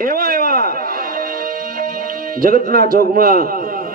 એવા એવા જગતના ચોકમાં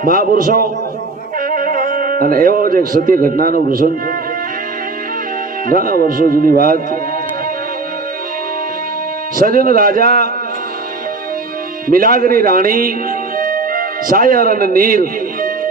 મહાપુરુષો અને એવો જ એક સત્ય ઘટનાનો પ્રસંગ, ઘણા વર્ષો જૂની વાત. સજન રાજા, મિલાગરી રાણી, સાયર અને નીર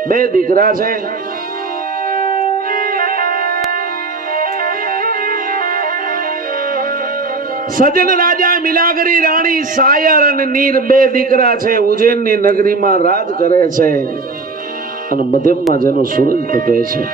બે દીકરા છે. સજન રાજા, મિલાગરી રાણી, સાયર અને નીર બે દીકરા છે. ઉજ્જૈનની નગરીમાં રાજ કરે છે અને મધ્યમાં જેનો સૂરજ તપે છે.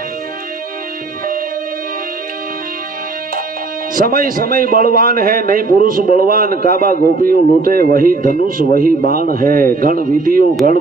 समय समय बलवान है, नहीं पुरुष बलवान. काबा गोपियों लूटे वही धनुष वही बाण है. गण विधियों गण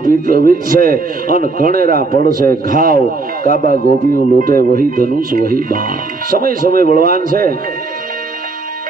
विद से अन गणेरा पड़ से घाव. काबा गोपियों लूटे वही धनुष वही बाण. समय समय बलवान છે.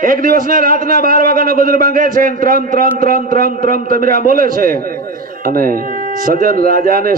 એક દિવસના રાતના 12 વાગ્યાનો ગજર ભાંગે છે. ત્રમ ત્રમ ત્રમ ત્રમ ત્રમ તમીરા બોલે છે અને સજન રાજાને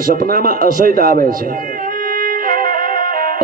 સપનામાં અસૈત આવે છે.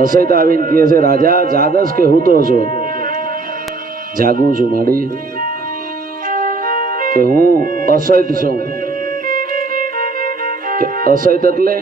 અસૈત આવીને કહે છે, રાજા જાગસ કે હું તો છું? જાગું છું માડી, કે હું અસૈત છું. કે અસૈત એટલે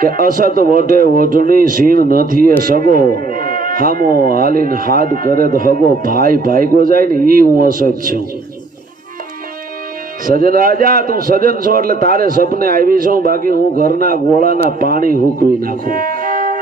કે અસત વોટે વોટણી સીણ નથી એ સગો. હામો હાલીને હાથ કરે તો હગો. ભાઈ ભાઈગો જાય ને ઈ હું અસત છું. સજન રાજા, તું સજન છો એટલે તારે સપને આવી છું. બાકી હું ઘરના ગોળાના પાણી હૂકવી નાખું.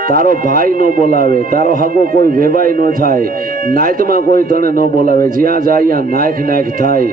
તારો ભાઈ નો બોલાવે, તારો હગો કોઈ વેવાય નો થાય, નાયતમાં કોઈ તને નો બોલાવે. જ્યાં જાય નાખ નાખ થાય.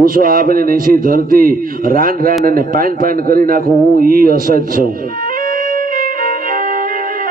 ઊંચો આપને નીચી ધરતી રાન રાન અને પાન પાન કરી નાખું. હું ઈ અસત છું.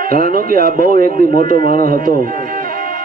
ઘણાનો કે આ બહુ એક દી મોટો માણસ હતો.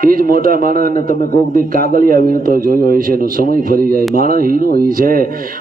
ઈ જ મોટા માણસ ને તમે કોક દી કાગળિયા વીણતો જોયો હોય છે. એનો સમય ફરી જાય. માણસ હીનો ઈ છે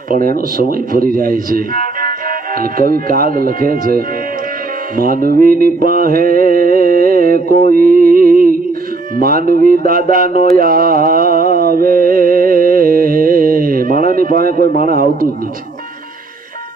પણ એનો સમય ફરી જાય છે. અને કવિ કાગ લખે છે, માનવીની પાસે કોઈ માનવી દાદા નો આવે. માણાની પાસે કોઈ માણા આવતું જ નથી.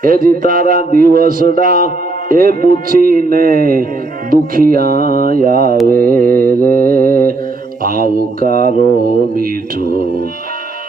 એ જી તારા દિવસડા એ પૂછીને દુખિયા આવે રે. આવકારો મીઠો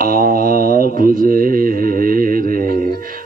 આપજે રે.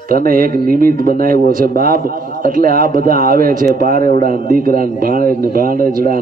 તને એક નિમિત્ત બનાવ્યો છે બાપ, એટલે આ બધા આવે છે. પારેવડા, દીકરા, ભાણેજ ને ભાણેજડા,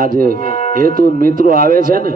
આ જે હેતુ મિત્રો આવે છે ને,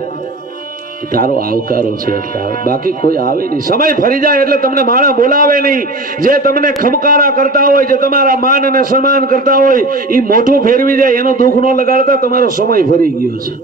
તારો આવકારો છે એટલે આવે. બાકી કોઈ આવે નહીં. સમય ફરી જાય એટલે તમને માણસ બોલાવે નહીં. જે તમને ખમકારા કરતા હોય, જે તમારા માન અને સન્માન કરતા હોય, એ મોઢું ફેરવી જાય. એનો દુઃખ ન લગાડતા તમારો સમય ફરી ગયો છે.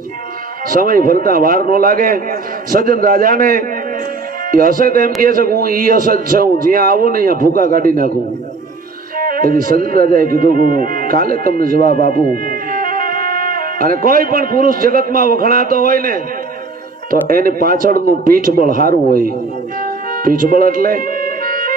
સમય ફરતા વાર ન લાગે. સજન રાજાને એ અસત એમ કહે છે કે હું ઈ અસત છું. જ્યાં આવો ને અહીંયા ભૂકા કાઢી નાખું. તેથી સજન રાજાએ કીધું કે હું કાલે તમને જવાબ આપું. અને કોઈ પણ પુરુષ જગતમાં વખણાતો હોય ને તો એની પાછળનું પીઠબળ સારું હોય. પીઠબળ એટલે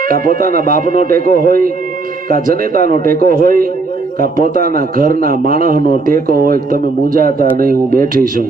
કા પોતાના બાપનો ટેકો હોય, કા જનેતાનો ટેકો હોય, કા પોતાના ઘરના માણસનો ટેકો હોય. તમે મૂંઝાતા નહીં, હું બેઠી છું.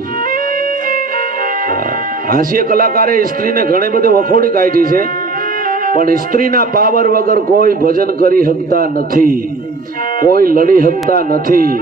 હાસ્ય કલાકારે સ્ત્રીને ઘણી બધી વખોડી કાઢી છે, પણ સ્ત્રીના પાવર વગર કોઈ ભજન કરી શકતા નથી, કોઈ લડી શકતા નથી.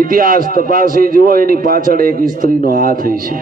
ઇતિહાસ તપાસી જુઓ, એની પાછળ એક સ્ત્રીનો હાથ છે.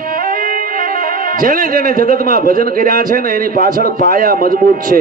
જેને જેને જગતમાં ભજન કર્યા છે ને એની પાછળ પાયા મજબૂત છે.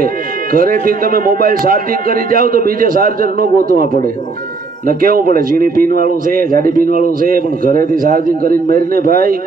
ઘરેથી તમે મોબાઈલ ચાર્જિંગ કરી જાઓ તો બીજે ચાર્જર નો ગોતવા પડે ન કેવું પડે. ઝીણી પિન વાળું છે, જાડી પિન વાળું છે, પણ ઘરેથી ચાર્જિંગ કરીને મેરીને ભાઈ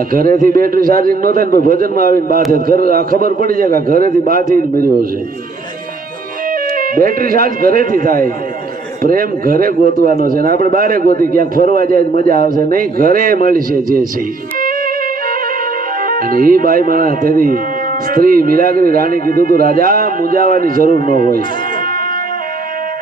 આ ઘરેથી બેટરી ચાર્જિંગ ન થાય ને ભજનમાં આવીને બાથે ખબર પડી જાય કે ઘરેથી બાથી જ મેર્યો છે. બેટરી ચાર્જ ઘરેથી થાય. પ્રેમ ઘરે ગોતવાનો છે ને આપણે બારે ગોતી ક્યાંક ફરવા જાય મજા આવશે નહીં. ઘરે મળશે જે છે. અને એ બાઈ માણા તેથી સ્ત્રી મિલાગરી રાણી કીધું તું રાજા મૂંઝાવાની જરૂર ન હોય.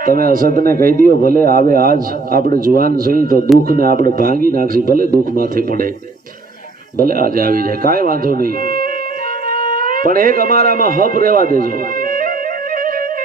તમે અસતને કહી દો ભલે આવે આજ. આપણે જુવાન છીએ તો દુઃખ ને આપણે ભાંગી નાખશી. ભલે દુઃખ માથે પડે, ભલે આજે આવી જાય, કાંઈ વાંધો નહીં. પણ એક અમારામાં હપ રહેવા દેજો.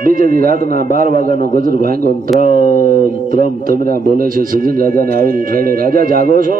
બીજે દી રાતના 12 વાગ્યાનો ગજર ભાંગ્યો. ત્રમ ત્રમ તમીરા બોલે છે. સજન રાજાને આવીને ઉઠાડ્યો. રાજા જાગો છો?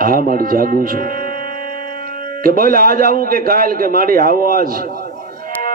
હા માડી જાગું છું. કે બોલ આજ આવું કે કાલ? કે માડી આવો આજ,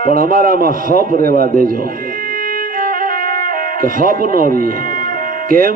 પણ અમારામાં હપ રહેવા દેજો. કે હપ નો રહીએ. કેમ?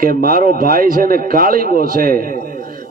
કે મારો ભાઈ છે ને કાળીંગો છે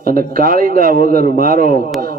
અને કાળીંગા વગર મારો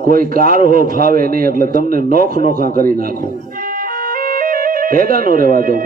કોઈ કારહો ફાવે નહીં, એટલે તમને નોખ નોખા કરી નાખું. ભેગા નો રહેવા દઉં.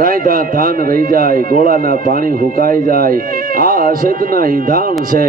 રાયતા થાન રહી જાય, ગોળાના પાણી હુકાઈ જાય. આ અસતના ઈંધાણ છે.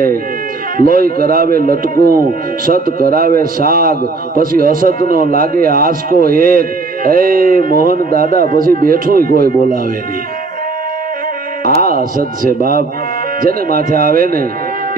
લોહી કરાવે લટકું, સત કરાવે સાગ, પછી અસતનો લાગે આસકો એક. એ મોહન દાદા પછી બેઠું કોઈ બોલાવે નહીં. આ અસત છે બાપ. જેને માથે આવે ને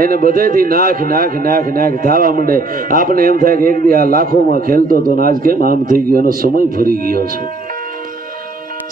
એને બધેથી નાખ નાખ નાખ નાખ થવા માંડે. આપણે એમ થાય કે એક દી આ લાખોમાં ખેલતો તો આજ કેમ આમ થઈ ગયો, એનો સમય ફરી ગયો છે.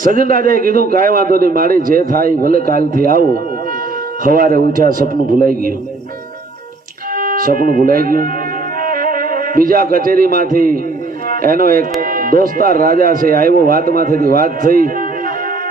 સજન રાજાએ કીધું કાંઈ વાંધો નહીં, મારી જે થાય ભલે કાલથી આવો. સવારે ઉઠ્યા, સપનું ભૂલાઈ ગયું. સપનું ભૂલાઈ ગયું. બીજા કચેરીમાંથી એનો એક દોસ્તાર રાજા છે આવ્યો. વાતમાંથી વાત થઈ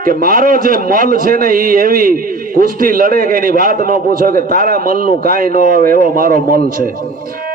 કે મારો જે મલ છે ને એ એવી કુસ્તી લડે કે એની વાત ન પૂછો, કે તારા મલનું કાંઈ ન આવે એવો મારો મલ છે.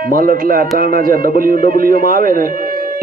મલ એટલે અટાણા જે WW માં આવે ને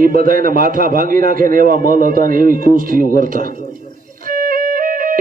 એ બધાને માથા ભાંગી નાખે ને એવા મલ હતા ને એવી કુસ્તીઓ કરતા.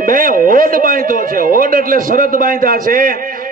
બે હોડ બાંધ્યો છે. હોડ એટલે શરત બાંધ્યા છે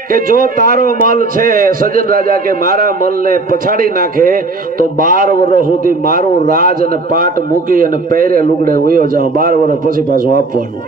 કે જો તારો મલ છે સજન રાજા કે મારા મલને પછાડી નાખે તો 12 વર્ષ સુધી મારું રાજ અને પાટ મૂકી અને પહેરે લુગડે વયો જાઉં. 12 વર્ષ પછી પાછું આપવાનું.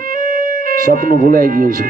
સપનું ભૂલાઈ ગયું છે.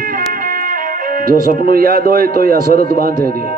જો સપનું યાદ હોય તો આ શરત બાંધે નહીં.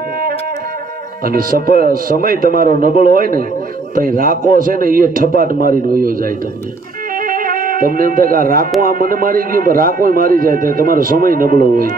અને સમય તમારો નબળો હોય ને તો રાકો છે ને એ ઠપાટ મારીને વયો જાય. તમને એમ થાય કે આ રાકો આ મને મારી ગયું, પણ રાકો મારી જાય તો તમારો સમય નબળો હોય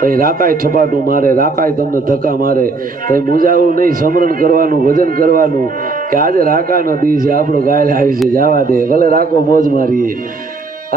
તો રાકાય ઠપાટું મારે, રાકાય તમને ધક્કા મારે. તો મૂંઝાવું નહીં, સ્મરણ કરવાનું, ભજન કરવાનું કે આજે રાકાનો દી છે, આપણો ગાયલ આવી છે, જવા દે, ભલે રાકો મોજ મારીએ.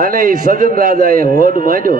અને એ સજન રાજાએ હોડ માંડ્યો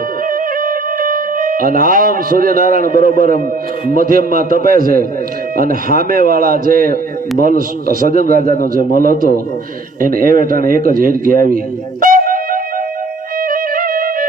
અને આમ સૂર્યનારાયણ બરોબર મધ્યમમાં તપે છે. અને સામે વાળા જે મલ સજન રાજાનો જે મલ હતો એને એ વેટાણે એક જ હેડકી આવી.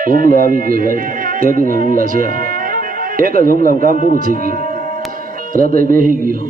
હુમલો આવી ગયો ભાઈ. તે દીના હુમલા છે. એક જ હુમલામાં કામ પૂરું થઈ ગયું. હૃદય બેહી ગયો,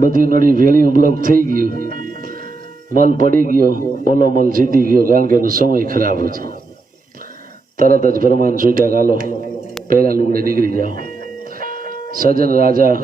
બધી નડી ભેળી બ્લોક થઈ ગયું. મલ પડી ગયો, ઓલો મલ જીતી ગયો, કારણ કે એનો સમય ખરાબ હતો. તરત જ ફરમાન છૂટ્યા, કાલો પહેલા લુગડે નીકળી જાઓ. સજન રાજા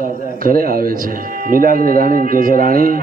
ઘરે આવે છે. મિલાગરી રાણી કહે છે, રાણી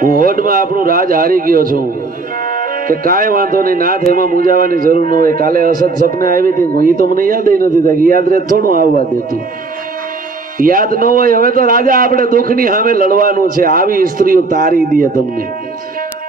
હું હોડમાં આપણું રાજ હારી ગયો છું. કે કાંઈ વાંધો નહીં નાથ, એમાં મૂંઝાવાની જરૂર ન હોય. કાલે અસત સપને આવી હતી, એ તો મને યાદ નથી થાય. યાદ રહે થોડું આવવા દેતું. યાદ ન હોય. હવે તો રાજા આપણે દુઃખની સામે લડવાનું છે. આવી સ્ત્રીઓ તારી દે તમને.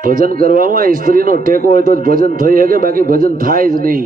ભજન કરવામાં સ્ત્રીનો ટેકો હોય તો જ ભજન થઈ શકે, બાકી ભજન થાય જ નહીં.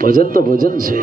ભજન તો ભજન છે.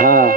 હા,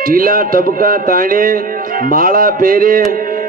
ટીલા ટબકા તાણે, માળા પહેરે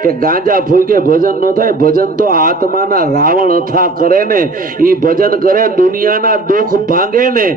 કે ગાંજા ફૂકે ભજન ન થાય. ભજન તો આત્માના રાવણ અથા કરે ને, ઈ ભજન કરે દુનિયાના દુઃખ ભાંગે ને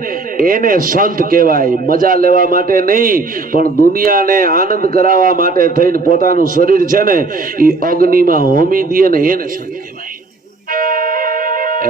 એને સંત કહેવાય. મજા લેવા માટે નહીં, પણ દુનિયાને આનંદ કરાવવા માટે થઈને પોતાનું શરીર છે ને ઈ અગ્નિમાં હોમી દે ને એને સંત કહેવાય.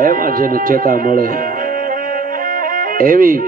એમાં જેને ટેકા મળે. એવી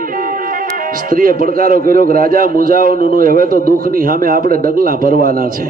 સ્ત્રીએ પડકારો કર્યો કે રાજા મૂંઝાવાનું નહીં, હવે તો દુઃખની સામે આપણે ડગલા ભરવાના છે.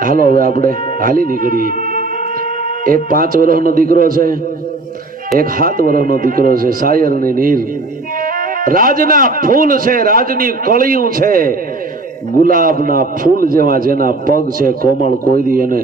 હાલો હવે આપણે હાલી નીકળીએ. એક 5 વર્ષનો દીકરો છે, એક 7 વર્ષનો દીકરો છે. શાયર ને નીર રાજના ફૂલ છે, રાજની કળિયું છે. ગુલાબના ફૂલ જેવા જેના પગ છે કોમળ, કોઈ દી એને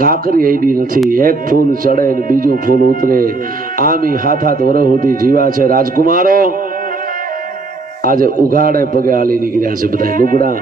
કાકરી આઈડી નથી. એક ફૂલ ચડે ને બીજું ફૂલ ઉતરે. આમી 7-7 વર્ષ સુધી જીવા છે રાજકુમારો. આજે ઉઘાડે પગે હાલી નીકળ્યા છે. બધા લુગડા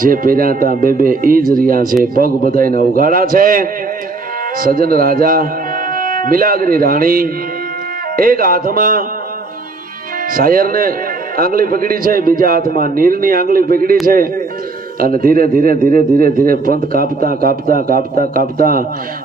જે પહેર્યા હતા 2-2 ઈ જ રહ્યા છે. પગ બધાના ઉઘાડા છે. સજન રાજા, મિલાગરી રાણી, એક હાથમાં શાયરને આંગળી પકડી છે, બીજા હાથમાં નીરની આંગળી પકડી છે. અને ધીરે ધીરે ધીરે ધીરે ધીરે પંથ કાપતા કાપતા કાપતા કાપતા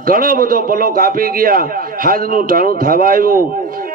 ઘણો બધો પલો કાપી ગયા. હાજનું ટાણું થવા આવ્યું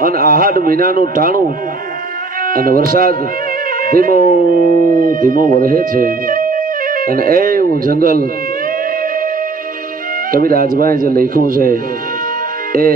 અને આહાડ મહિનાનું ટાણું. અને વરસાદ ધીમો ધીમો વરસે છે. અને એવું જંગલ કવિ રાજભાઈ જે લખ્યું છે એ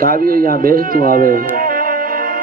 કાવ્ય અહીંયા બેસતું આવે.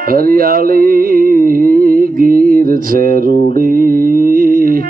હરિયાળી ગીર છે રૂડી,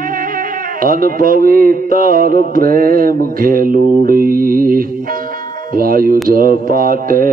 અનપવિત્ર પ્રેમ ઘેલુડી. વાયુ જપાટે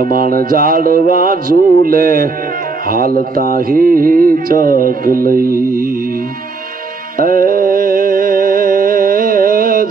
એમાણ જાડવા ઝૂલે, હાલતા હી જગ લઈ. એ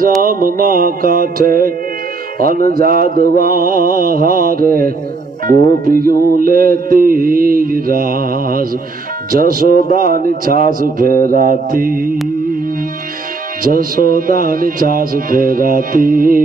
જામના કાંઠે અનજાદવા રે ગોપિયું લેતી રાસ જશોદાની છાસ ફેરાતી જશોદાની છાસ ફેરાતી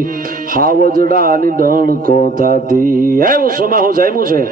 હાવજડાની ડણકો થાતી. એવું સોમાહું જામ્યું છે.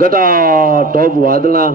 ગટા ટોપ વાદળા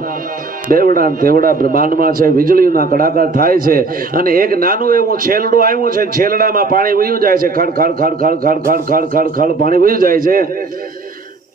દેવડા તેવડા બ્રહ્માંડમાં છે. વીજળીના કડાકા થાય છે અને એક નાનું એવું છેલડું આવ્યું છે. છેલડામાં પાણી વહ્યું જાય છે. ખડ ખડ ખડ ખડ ખડ ખડ ખડ ખડ ખડ પાણી વહ્યું જાય છે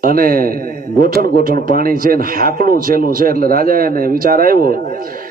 અને ગોઠણ ગોઠણ પાણી છે ને હાકડું છેલું છે. એટલે રાજા એને વિચાર આવ્યો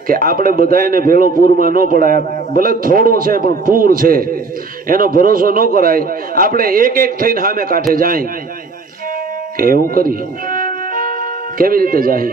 કે આપણે બધાને ભેળો પૂરમાં ન પડાય. ભલે થોડું છે પણ પૂર છે એનો ભરોસો ન કરાય. આપણે એક એક થઈને સામે કાંઠે જાય. કે એવું કરી કેવી રીતે જાય?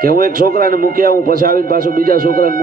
કે હું એક છોકરાને મૂકી આવું પછી આવીને પાછું બીજા છોકરાને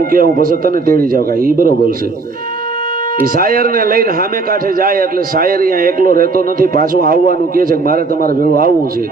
મૂકી આવું પછી તને તેડી જાવ. કાંઈ એ બરોબર છે. એ શાયરને લઈને સામે કાંઠે જાય એટલે શાયર અહીંયા એકલો રહેતો નથી. પાછું આવવાનું કહે છે કે મારે તમારે ભેળું આવવું છે.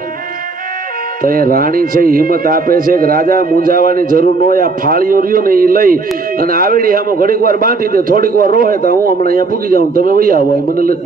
તો એ રાણી છે હિંમત આપે છે કે રાજા મૂંઝાવાની જરૂર ન હોય. આ ફાળીઓ રહ્યો ને એ લઈ અને આવેડી આમાં ઘડીક વાર બાંધી દે, થોડીક વાર રોહે તો હું હમણાં અહીંયા પૂગી જાઉં, તમે વહી આવો,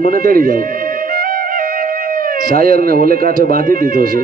મને તેડી જાવ. શાયરને ઓલે કાંઠે બાંધી દીધો છે.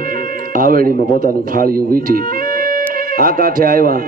આવેડીમાં પોતાનું ફાળિયું વીટી આ કાંઠે આવ્યા.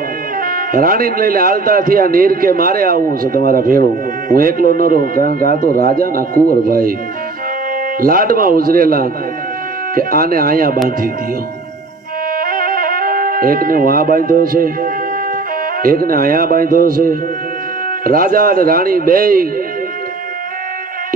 રાણીને લઈને હાલતા થયા. નીર કે મારે આવવું છે તમારા ભેળું, હું એકલો ન રહું. કારણ કે આ તો રાજાના કુંવર ભાઈ લાડમાં ઉજરેલા કે આને અહીંયા બાંધી દો. એકને વહાં બાંધ્યો છે, એકને અહીંયા બાંધ્યો છે. રાજા અને રાણી બે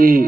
ઈ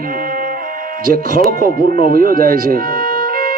જે ખળકો પૂરનો વયો જાય છે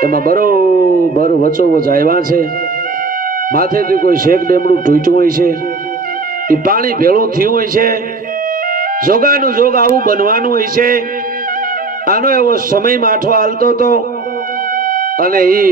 એમાં બરોબર વચોવચ આવ્યા છે. માથેથી કોઈ શેક ડેમડું તૂટ્યું હોય છે, એ પાણી ભેળું થયું હોય છે. જોગાનું જોગ આવું બનવાનું હોય છે. આનો એવો સમય માઠો હાલતો હતો અને એ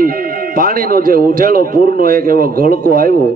પાણીનો જે ઉઠેલો પૂરનો એક એવો ઘડકો આવ્યો.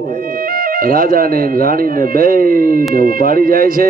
રાજાને રાણીને બેયને ઉપાડી જાય છે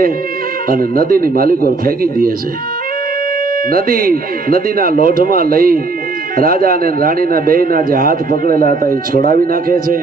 અને નદીની માલિકો ફેંકી દે છે. નદીના લોઢમાં લઈ રાજા અને રાણીના બેયના જે હાથ પકડેલા હતા એ છોડાવી નાખે છે.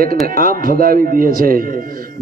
એકને આમ ફગાવી દે છે,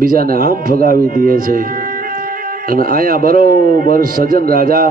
બીજાને આમ ફગાવી દે છે. અને અહીંયા બરોબર સજન રાજા,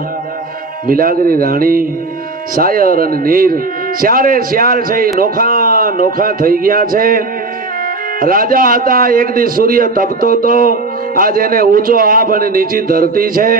મિલાગરી રાણી, શાયર અને નીર ચારે ચાર છે એ નોખા નોખા થઈ ગયા છે. રાજા હતા એક દી સૂર્ય તપતો તો, આજ એને ઊંચો આપ અને નીચી ધરતી છે.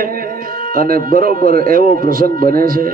અને બરોબર એવો પ્રસંગ બને છે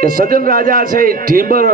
કે સજન રાજા છે એ ઢીંબર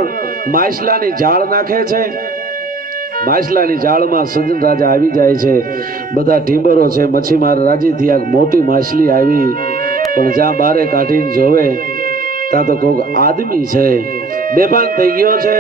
માછલાની જાળ નાખે છે. માછલાની જાળમાં સજન રાજા આવી જાય છે. બધા ઢીંબરો છે, મચ્છીમાર રાજી થયા. મોટી માછલી આવી પણ જ્યાં બારે કાઢીને જોવે ત્યાં તો કોઈક આદમી છે, બેભાન થઈ ગયો છે.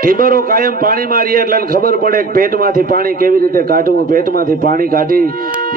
ઢીંબરો કાયમ પાણી મારીએ એટલે ખબર પડે કે પેટમાંથી પાણી કેવી રીતે કાઢવું. પેટમાંથી પાણી કાઢી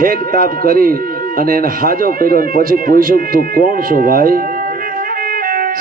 હેક તાપ કરી અને એને હાજો કર્યો. પછી પૂછ્યું તું કોણ છો ભાઈ?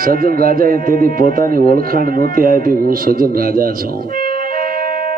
સજન રાજાએ તેથી પોતાની ઓળખાણ નહોતી આપી, હું સજન રાજા છું.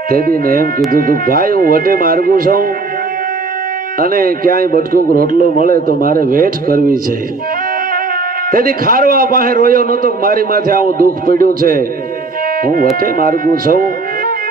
તેદીને એમ કીધું તું ભાઈ હું વટે માર્ગું છું અને ક્યાંય બટકુંક રોટલો મળે તો મારે વેઠ કરવી છે. તેથી ખારવા પાસે રોયો નહોતો, મારી માથે આવું દુઃખ પડ્યું છે. હું વટે માર્ગું છું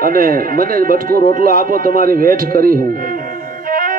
અને મને બટકું રોટલો આપો, તમારી વેઠ કરી. હું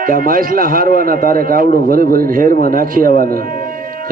કે આ માછલા હારવાના, તારે કાવડું ભરી ભરીને હેરમાં નાખી આવવાના.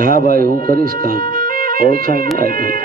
હા ભાઈ હું કરીશ કામ. ઓળખાણ ન આપી.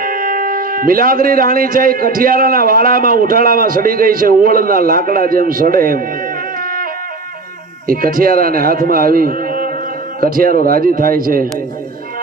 મિલાગરી રાણી છે કઠિયારાના વાડામાં ઉઠાડામાં સડી ગઈ છે. ઓળના લાકડા જેમ સડે એમ એ કઠિયારાને હાથમાં આવી. કઠિયારો રાજી થાય છે.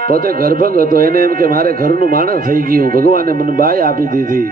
પોતે ગર્ભંગ હતો, એને એમ કે મારે ઘરનું માણસ થઈ ગયું, ભગવાને મને બાઈ આપી દીધી.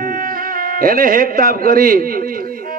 એને હેક તાપ કરી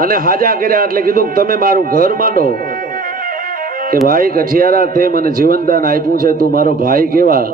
અને હાજા કર્યા. એટલે કીધું તમે મારું ઘર માંડો. કે ભાઈ કઠિયારા તે મને જીવનદાન આપ્યું છે, તું મારો ભાઈ કેવા.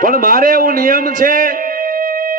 પણ મારે એવો નિયમ છે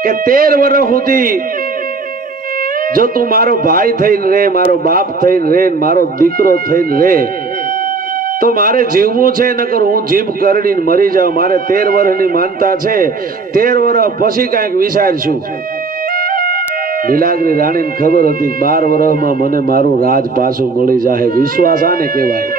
કે 13 વર્ષ સુધી જો તું મારો ભાઈ થઈને રે, મારો બાપ થઈને રે, મારો દીકરો થઈને રે તો મારે જીવવું છે. નકર હું જીભ કરડીને મરી જાઉં. મારે 13 વર્ષની માનતા છે. 13 વર્ષ પછી કઈક વિચારશું. મિલાગરી રાણીને ખબર હતી 12 વર્ષમાં મને મારું રાજ પાછું મળી જાય. વિશ્વાસ આને કહેવાય.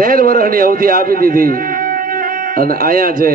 13 વર્ષની અવધિ આપી દીધી અને આયા છે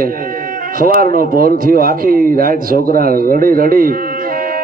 સવારનો પહોર થયો. આખી રાત છોકરા રડી રડી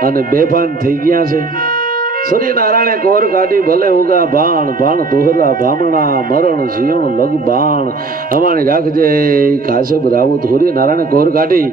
અને બેભાન થઈ ગયા છે. સૂર્યનારાયણે કોર કાઢી ભલે ઉગા ભાણ ભાણ તોહરા ભામણા મરણ જીવણ લગ બાણ હમાણી રાખજે કાશ્યપ રાઉત. સૂર્યનારાયણે કોર કાઢી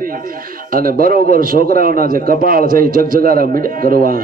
અને બરોબર છોકરાઓના જે કપાળ છે એ જગજગારા મીડ્યા કરવા,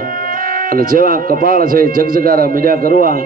અને જેવા કપાળ છે એ જગજગારા મીડ્યા કરવા.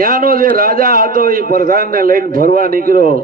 યાનો જે રાજા હતો એ પ્રધાનને લઈને ફરવા નીકળ્યો.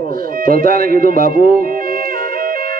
પ્રધાને કીધું, બાપુ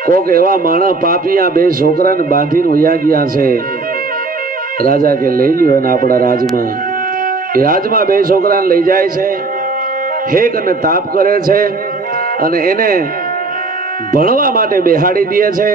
કોક એવા માણસ પાપિયા બે છોકરાને બાંધીને વયા ગયા છે. રાજા કે લઈ લ્યો એને આપણા રાજમાં. એ રાજમાં બે છોકરાને લઈ જાય છે, હેક અને તાપ કરે છે, અને એને ભણવા માટે બેહાડી દે છે.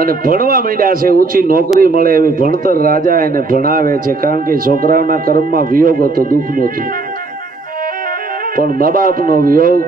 અને ભણવા માંડ્યા છે, ઊંચી નોકરી મળે એવી ભણતર રાજા એને ભણાવે છે. કારણ કે છોકરાઓના કર્મમાં વિયોગ હતો, દુઃખ નહોતું. પણ મા બાપનો વિયોગ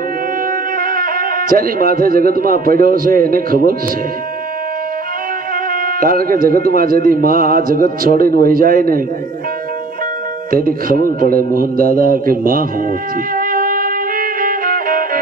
જેની માથે જગતમાં પડ્યો છે એને ખબર છે. કારણ કે જગતમાં જેથી માં આ જગત છોડીને વહી જાય ને તેથી ખબર પડે મોહન દાદા કે માં હું હતી.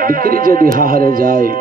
દીકરી જેથી હારે જાય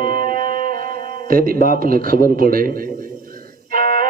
તેથી બાપને ખબર પડે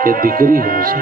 કે દીકરી હું છે.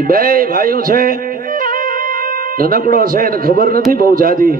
એ બે ભાઈઓ છે, નાનકડો છે એને ખબર નથી બહુ જાજી,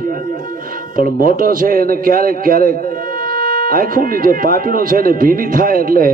પણ મોટો છે એને ક્યારેક ક્યારેક આંખોની જે પાપણું છે ને ભીની થાય એટલે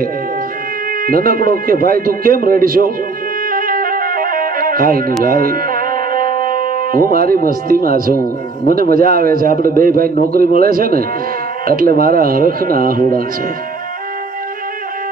નાનકડો કે ભાઈ તું કેમ રડીશો? કાઈ નહીં ભાઈ, હું મારી મસ્તીમાં છું, મને મજા આવે છે. આપણે બે ભાઈ નોકરી મળે છે ને એટલે મારા હરખના આહુડા છે.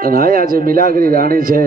અને આયા જે મિલાગરી રાણી છે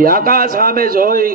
એ આકાશ સામે જોઈ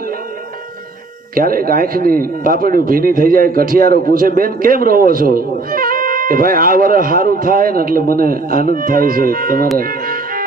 ક્યારેક આંખની પાપડી ભીની થઈ જાય. કઠિયારો પૂછે, બેન કેમ રહો છો? કે ભાઈ આ વરસ સારું થાય ને એટલે મને આનંદ થાય છે. તમારે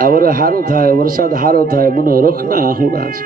આ વરસ સારું થાય, વરસાદ સારો થાય, મને હરખના આહુડા છે.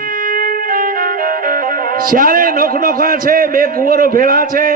ત્યારે નોખનોખા છે, બે કુંવરો ભેળા છે.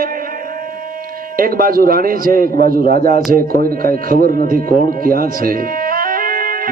એક બાજુ રાણી છે, એક બાજુ રાજા છે. કોઈને કઈ ખબર નથી કોણ ક્યાં છે.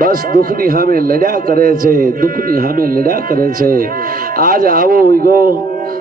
બસ દુઃખની સામે લડ્યા કરે છે, દુઃખની સામે લડ્યા કરે છે. આજ આવો ઉગ્યો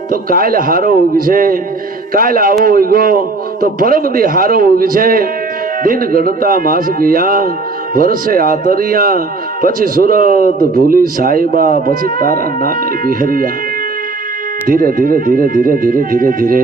તો કાલ હારો ઉગી છે, કાલ આવો ઉગ્યો તો પરમદી હારો ઉગી છે. દિન ગણતા માસ ગયા, વર્ષે આતરિયા, પછી સુરત ભૂલી સાહેબા, પછી તારા નામે વિહરિયા. ધીરે ધીરે ધીરે ધીરે ધીરે ધીરે ધીરે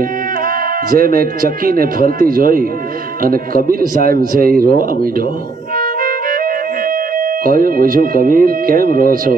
જેમ એક ચકીને ફરતી જોઈ અને કબીર સાહેબ છે એ રોવા માંડ્યો. કહ્યું, પૂછ્યું, કબીર કેમ રો છો?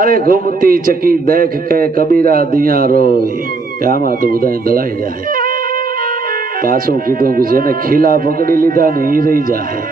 અરે ઘૂમતી ચકી દેખ કે કબીરા દિયા રોય. આમાં તો બધા દળાઈ જાય. પાછું કીધું કે જેને ખીલા પકડી લીધા ને એ રહી જાય.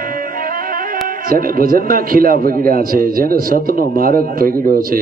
જેને ભજનના ખીલા પકડ્યા છે, જેને સતનો માર્ગ પકડ્યો છે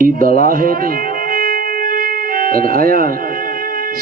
ઈ દળાહે નહીં. અને આયા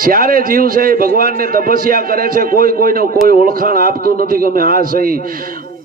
જ્યારે જીવ છે એ ભગવાનને તપસ્યા કરે છે. કોઈ કોઈનો કોઈ ઓળખાણ આપતું નથી કે અમે આ સહી.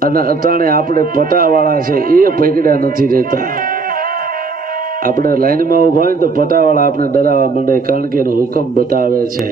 અને અટાણે આપણે પટાવાળા છે એ પકડ્યા નથી રહેતા. આપણે લાઈનમાં ઉભા હોય તો પટાવાળા આપણે ડરાવવા માંડે, કારણ કે એનો હુકમ બતાવે છે.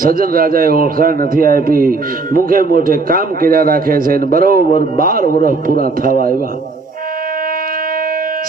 સજ્જન રાજાએ ઓળખાણ નથી આપી, મુખે મોઢે કામ કર્યા રાખે છે. બરોબર 12 વર્ષ પૂરા થવા આવ્યા.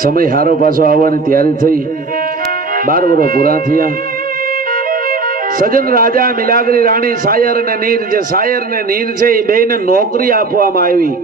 સમય હારો પાછો આવવાની તૈયારી થઈ. 12 વર્ષ પૂરા થયા. સજ્જન રાજા, મિલાગરી રાણી, સાયર ને નીર, જે સાયર ને નીર છે એ બેને નોકરી આપવામાં આવી.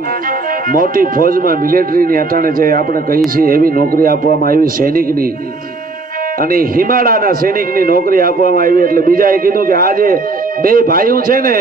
મોટી ફોજમાં મિલિટરીની અટાણે જે આપણે કહીએ છીએ એવી નોકરી આપવામાં આવી, સૈનિકની. અને હિમાળાના સૈનિકની નોકરી આપવામાં આવી. એટલે બીજાએ કીધું કે આ જે બે ભાઈઓ છે ને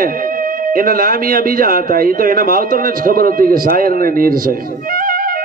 એના નામ અહીંયા બીજા હતા. એ તો એના માવતરને જ ખબર હતી કે સાયર ને નીર છે.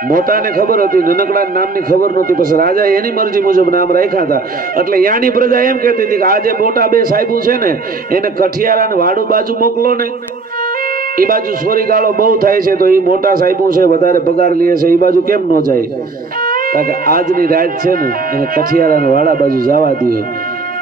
મોટાને ખબર હતી, નાનકડા નામની ખબર નહોતી. પછી રાજા એની મરજી મુજબ નામ રાખ્યા હતા. એટલે યાની પ્રજા એમ કહેતી હતી કે આ જે મોટા બે સાહેબો છે ને એને કઠિયારા ને વાડુ બાજુ મોકલો ને. એ બાજુ સોરી ગાળો બહુ થાય છે, તો એ મોટા સાહેબો છે, વધારે પગાર લે છે, એ બાજુ કેમ ન જાય? કારણ કે આજની રાત છે ને એને કઠિયારા ને વાડા બાજુ જવા દો.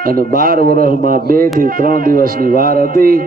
અને 12 વર્ષમાં 2 થી 3 દિવસની વાર હતી.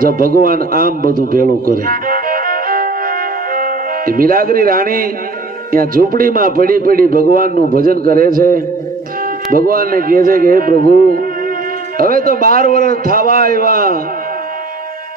જો ભગવાન આમ બધું ભેળું કરે. મિલાગરી રાણી ત્યાં ઝૂંપડીમાં પડી પડી ભગવાનનું ભજન કરે છે. ભગવાનને કહે છે કે હે પ્રભુ, હવે તો 12 વર્ષ થવા આવ્યા,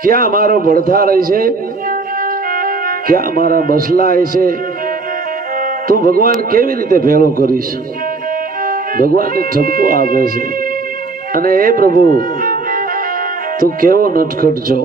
ક્યાં મારો ભડથાળ છે, ક્યાં મારા બસલા છે? તું ભગવાન કેવી રીતે ભેળો કરીશ? ભગવાનને ઠપકો આપે છે અને હે પ્રભુ તું કેવો નટખટ છો.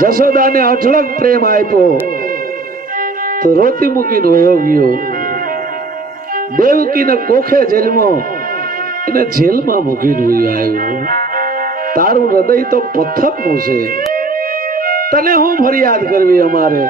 જશોદાને અઢળક પ્રેમ આપ્યો તો રોતી મૂકીને વયો ગયો. દેવકીને કોખે જેલમાં એને જેલમાં મૂકીને આવ્યો. તારું હૃદય તો પથ્થરનું છે. તને હું ફરિયાદ કરવી અમારે?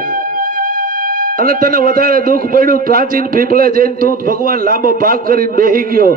અને તને વધારે દુઃખ પડ્યું પ્રાચીન પીપળે જઈને તું ભગવાન લાંબો ભાગ કરીને બેહી ગયો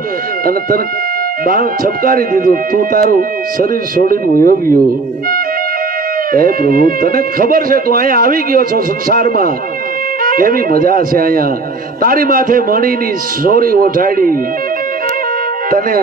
અને તને બાણ છપકારી દીધું. તું તારું શરીર છોડીને વયો ગયો. હે પ્રભુ, તને ખબર છે તું અહીંયા આવી ગયો છો સંસારમાં, કેવી મજા છે અહીંયા. તારી માથે મણીની સોરી ઓઢાડી, તને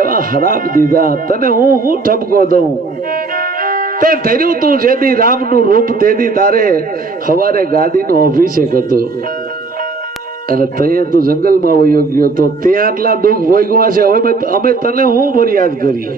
એવા હરાપ દીધા, તને હું ઠપકો દઉં? તે ધર્યું તું જેદી રામનું રૂપ તેદી તારે હવારે ગાદીનો અભિષેક હતો અને તઈએ તું જંગલમાં વયો ગયો તો ત્યાં આટલા દુઃખ ભોગવ્યા છે. હવે અમે તને હું ફરિયાદ કરી?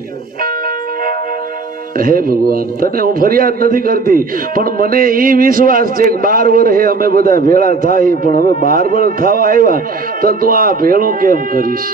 હે ભગવાન, તને હું ફરિયાદ નથી કરતી, પણ મને એ વિશ્વાસ છે કે 12 વર્ષે અમે બધા ભેળા થાય, પણ હવે 12 વર્ષ થવા આવ્યા તો તું આ ભેળું કેમ કરીશ?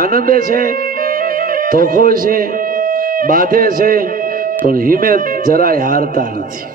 આનંદે છે, ધોખો છે, બાધે છે, પણ હિંમત જરાય હારતા નથી.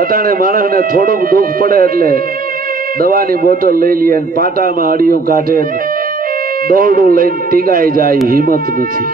અટાણે માણસને થોડુંક દુઃખ પડે એટલે દવાની બોટલ લઈ લે, પાટામાં અડિયું કાઢે, દોરડું લઈને ટીંગાઈ જાય. હિંમત નથી.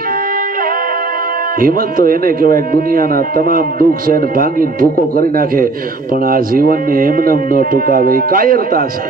હિંમત તો એને કહેવાય દુનિયાના તમામ દુઃખ છે એને ભાંગીને ભૂકો કરી નાખે, પણ આ જીવનને એમનેમ ન ટૂંકાવે. એ કાયરતા છે.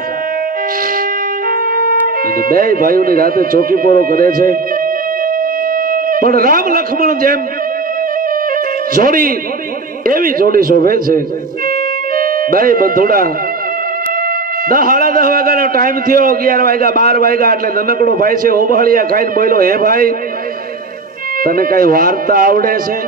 અને બે ભાઈઓની રાતે ચોકી પોરો કરે છે, પણ રામ લક્ષ્મણ જેમ જોડી એવી જોડી શોભે છે. બે બંધુડા 10 સાડા 10 વાગ્યાનો ટાઈમ થયો, 11 વાગ્યા 12 વાગ્યા એટલે નનકડો ભાઈ છે ઓબહળિયા ખાઈને બોલ્યો, હે ભાઈ, તને કઈ વાર્તા આવડે છે?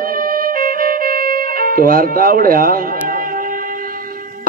કે વાર્તા આવડે? હા.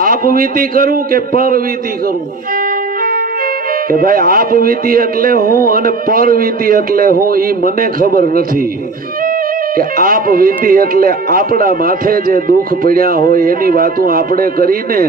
આપ વીતી કરું કે પર વીતી કરું? કે ભાઈ આપ વીતી એટલે હું અને પર વીતી એટલે હું, ઈ મને ખબર નથી. કે આપ વીતી એટલે આપણા માથે જે દુઃખ પડ્યા હોય એની વાતો આપણે કરીને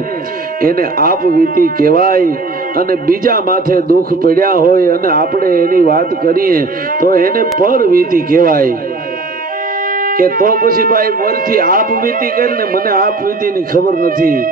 એને આપ વીતી કહેવાય, અને બીજા માથે દુઃખ પડ્યા હોય અને આપણે એની વાત કરીએ તો એને પર વીતી કહેવાય. કે તો પછી ભાઈ મોરથી આપ વીતી કરીને મને આપ વીતીની ખબર નથી.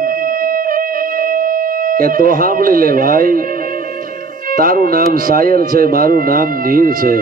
કે તો સાંભળી લે ભાઈ, તારું નામ શાયર છે, મારું નામ નીર છે.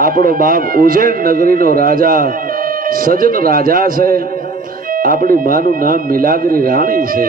આપણો બાપ ઉજ્જૈન નગરીનો રાજા સજન રાજા છે, આપણી માનું નામ મિલાગરી રાણી છે.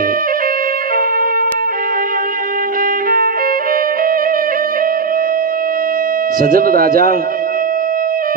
સજન રાજા,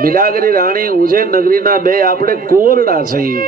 મિલાગરી રાણી, ઉજ્જૈન નગરીના બે આપણે કોરડા છીએ.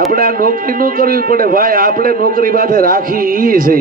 આપણે આ નોકરી ન કરવી પડે ભાઈ, આપણે નોકરી માથે રાખી ઈ છે,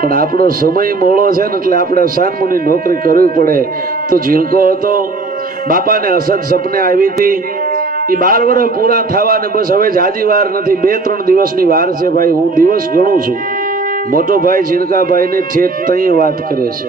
પણ આપણો સમય મોડો છે ને એટલે આપણે સાનમુની નોકરી કરવી પડે. તો ઝીણકો હતો, બાપાને અસદ સપને આવી હતી. એ 12 વર્ષ પૂરા થવા ને બસ હવે જાજી વાર નથી, 2-3 દિવસની વાર છે ભાઈ. હું દિવસ ગણું છું. મોટો ભાઈ ઝીણકાભાઈ ને ઠેઠ તઈ વાત કરે છે.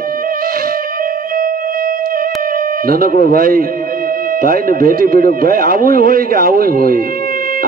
નાનકડો ભાઈ ને ભેટી પીડ્યો, ભાઈ આવું હોય કે આવું હોય,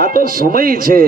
આ તો સમય છે,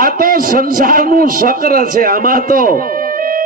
આ તો સંસારનું ચક્ર છે. આમાં તો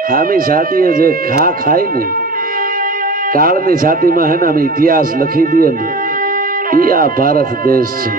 હામી સાતીએ જે ઘા ખાય ને, કાળની છાતીમાં હે ને અમે ઇતિહાસ લખી દઈએ ને, એ આ ભારત દેશ છે.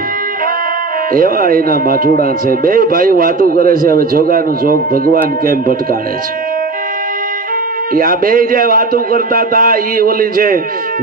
એવા એના માઠુડા છે. બે ભાઈ વાતો કરે છે, હવે જોગાનું જોગ ભગવાન કેમ ભટકાડે છે. એ આ બે જે વાતો કરતા હતા, એ ઓલી જે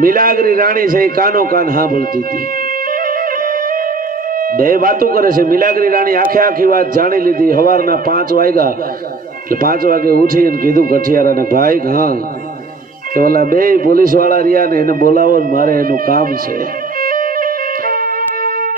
મિલાગરી રાણી છે એ કાનો કાન સાંભળતી હતી. બે વાતો કરે છે. મિલાગરી રાણી આખી વાત જાણી લીધી. સવારના 5 વાગ્યા એટલે 5 વાગે ઉઠીને કીધું કઠિયારાને, ભાઈ હા, કે ઓલા બે પોલીસ વાળા રહ્યા ને એને બોલાવો, મારે એનું કામ છે.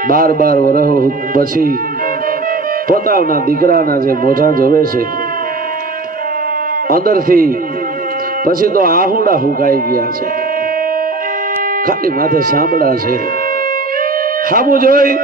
12 વર્ષ પછી પોતાના દીકરાના જે મોઢા જોવે છે અંદરથી, પછી તો આહુડા હુકાઈ ગયા છે, ખાલી માથે સાંભળા છે. હાબુ જોઈ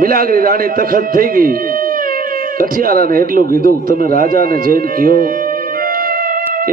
મિલાગરી રાણી તખત થઈ ગઈ. કઠિયારાને એટલું કીધું, તમે રાજાને જઈને કહો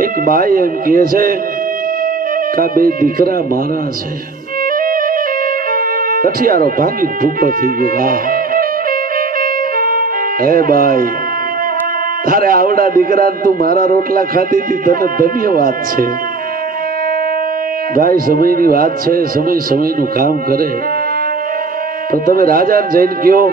એક બાઈ એમ કહે છે કે 2 દીકરા મારા છે. કઠિયારો ભાંગી ભૂકો થઈ ગયો. હા હે બાઈ, તારે આવડા દીકરા તું મારા રોટલા ખાતી હતી, તને ધન્યવાદ છે. ભાઈ સમયની વાત છે, સમય સમયનું કામ કરે. પણ તમે રાજાને જઈને કહો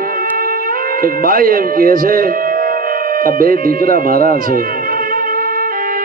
કે બાઈ એમ કહે છે આ બે દીકરા મારા છે,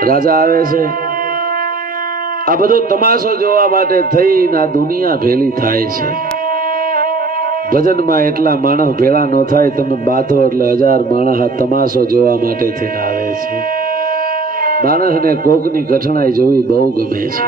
રાજા આવે છે, આ બધો તમાશો જોવા માટે થઈને આ દુનિયા ભેલી થાય છે. ભજનમાં એટલા માણસ ભેળા ન થાય, તમે બાથો એટલે 1000 માણસ આ તમાશો જોવા માટે થઈને આવે છે. માણસને કોકની કઠણાઈ જોવી બહુ ગમે છે.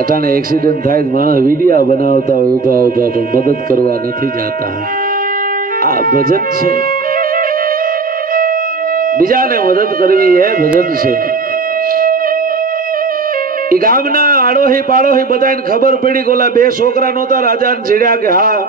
અટાણે એક્સિડન્ટ થાય માણસ વિડિયા બનાવતા હોય ઉભા ઉભા, પણ મદદ કરવા નથી જાતા. આ ભજન છે, બીજાને મદદ કરવી એ ભજન છે. ઈ ગામના આડોહી પાડોહી બધાને ખબર પડી કે ઓલા બે છોકરા નહોતા રાજાને જીડ્યા કે હા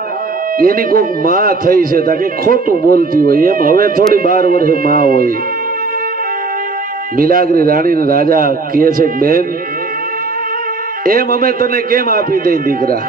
એની કોક માં થઈ છે, તાકે ખોટું બોલતી હોય એમ. હવે થોડી 12 વર્ષે માં હોય. મિલાગરી રાણીને રાજા કહે છે કે બેન, એમ અમે તને કેમ આપી દઈ દીકરા?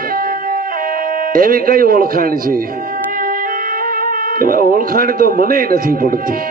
એવી કઈ ઓળખાણ છે? કે ઓળખાણ તો મને નથી પડતી.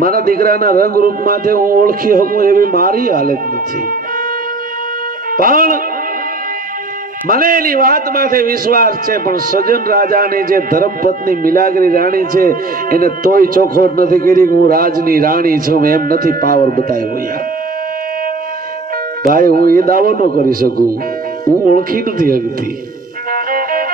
મારા દીકરાના રંગ રૂપમાંથી હું ઓળખી શકું એવી મારી હાલત નથી. પણ મને એની વાતમાંથી વિશ્વાસ છે. પણ સજન રાજાની જે ધર્મપત્ની મિલાગરી રાણી છે એને તોય ચોખવટ નથી કરી કે હું રાજની રાણી છું, એમ નથી પાવર બતાવ્યો. યાર ભાઈ, હું એ દાવો ન કરી શકું, હું ઓળખી નથી શકતી.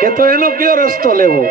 કે તો એનો કયો રસ્તો લેવો?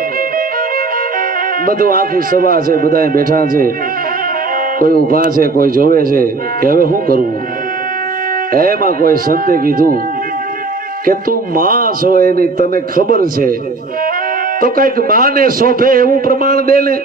બધું આખી સભા છે, બધા બેઠા છે, કોઈ ઉભા છે, કોઈ જોવે છે કે હવે શું કરવું. એમાં કોઈ સંતે કીધું કે તું માં છો એની તને ખબર છે તો કઈક માને સોંપે એવું પ્રમાણ દે ને,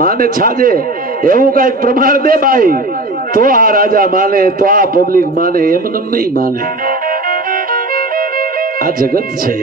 માને છાજે એવું કઈક પ્રમાણ દે ભાઈ, તો આ રાજા માને, તો આ પબ્લિક માને, એમને નહીં માને. આ જગત છે,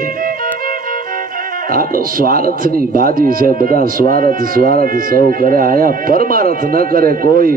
આ તો સ્વાર્થની બાજી છે. બધા સ્વાર્થ સ્વાર્થ સૌ કરે, આયા પરમાર્થ ન કરે કોઈ.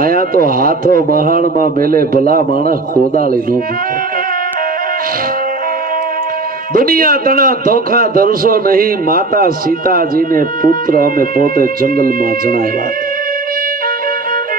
આયા તો હાથો બહાણમાં મેલે ભલા માણસ કોદાળી નો મૂકે. દુનિયા તણા ધોખા ધરશો નહીં, માતા સીતાજીને પુત્ર અમે પોતે જંગલમાં જણાવ્યા.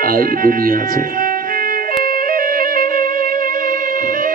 આ દુનિયા છે.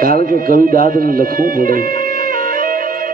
કારણ કે કવિ દાદને લખવું પડે.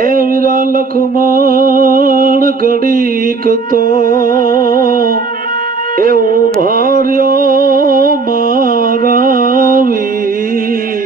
એ વીરા લખમણ ઘડીક તો એવું ભાર્યો મારા વીર,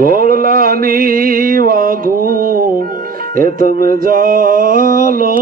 ગોળલાની વાગું એ તમે જાલો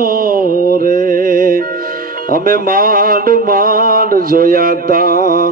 રે, અમે માંડ માંડ જોયા તા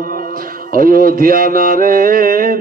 અયોધ્યાના રે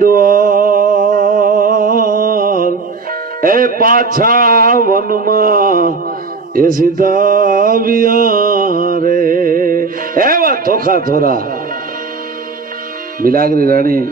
દ્વાર, એ પાછા વનમાં એ સીધા રે. એવા ધોખા થોરા. મિલાગરી રાણી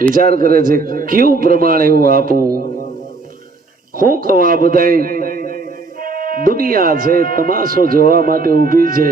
વિચાર કરે છે કેવું પ્રમાણ એવું આપું. હું કહું આ બધા દુનિયા છે, તમાશો જોવા માટે ઊભી છે,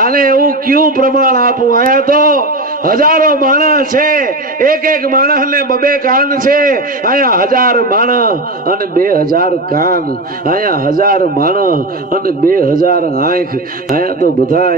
આને એવું ક્યું પ્રમાણ આપું? આયા તો હજારો માણસ છે, એક એક માણસ ને 2 કાન છે. આયા 1000 માણસ અને 2000 કાન, આયા 1000 માણસ અને 2000 આંખ. આયા તો બધા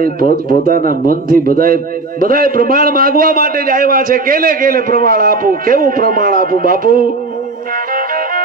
પોતાના મનથી બધા પ્રમાણ માંગવા માટે જ આવ્યા છે. કેલે કેલે પ્રમાણ આપું? કેવું પ્રમાણ આપું બાપુ?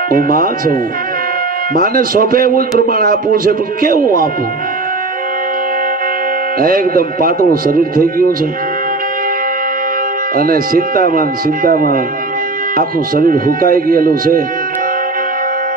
હું માં છું, માને સોંપે એવું જ પ્રમાણ આપવું છે, પણ કેવું આપું? એકદમ પાતળું શરીર થઈ ગયું છે અને ચિંતામાં આખું શરીર હુકાઈ ગયેલું છે.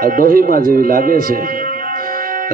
આ ડોહીમાં જેવી લાગે છે.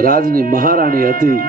રાજની મહારાણી હતી,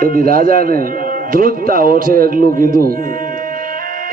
તેથી રાજાને ધ્રુજતા ઓઠે એટલું કીધું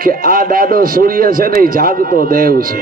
કે આ દાડો સૂર્ય છે ને એ જાગતો દેવ છે,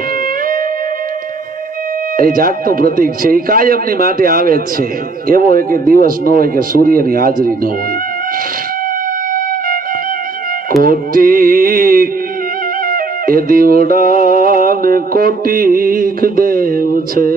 એ જાગતો પ્રતીક છે, એ કાયમની માટે આવે જ છે. એવો એક દિવસ ન હોય કે સૂર્યની હાજરી ન હોય. કોટીક એ દીવડા ને કોટીક દેવ છે,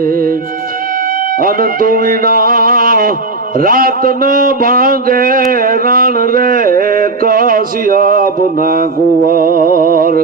અન તું વિના રાત ન ભાંગે રણ રે કાશિયાપ ના કુંવર,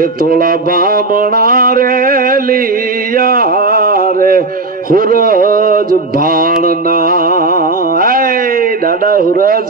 એ તોળા બામણા રે લીયા રે હુરજ ભાણના. એ દાદા હુરજ,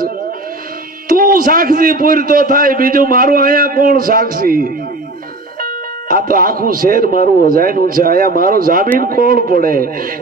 તું સાક્ષી પૂરતો થાય, બીજું મારું અહીંયા કોણ સાક્ષી? આ તો આખું શહેર મારું અજાયનું છે, આયા મારો જામીન કોણ પડે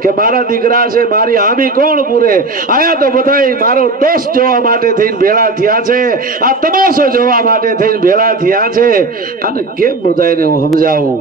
કે મારા દીકરા છે, મારી હામી કોણ પૂરે? આયા તો બધાય મારો દોષ જોવા માટે થઈને ભેળા થયા છે, આ તમાશો જોવા માટે થઈને ભેળા થયા છે. આને કેમ બધાયને હું સમજાવું?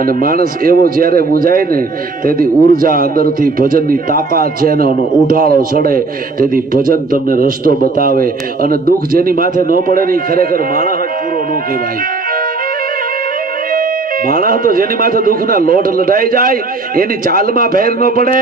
અને માણસ એવો જ્યારે બુજાય ને તેથી ઉર્જા અંદરથી ભજનની તાકાત છે ને ઉઠાળો ચડે, તેથી ભજન તમને રસ્તો બતાવે. અને દુઃખ જેની માથે ન પડે ને ખરેખર માણસ જ પૂરો ન કહેવાય. માણસ તો જેની માથે દુઃખના લોટ લડાઈ જાય, એની ચાલમાં ફેર ન પડે,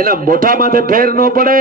એના મોઢા માથે ફેર ન પડે,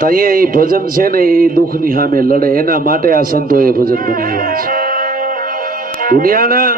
તઈએ એ ભજન છે ને એ દુઃખની સામે લડે. એના માટે આ સંતોએ ભજન બનાવ્યા છે. દુનિયાના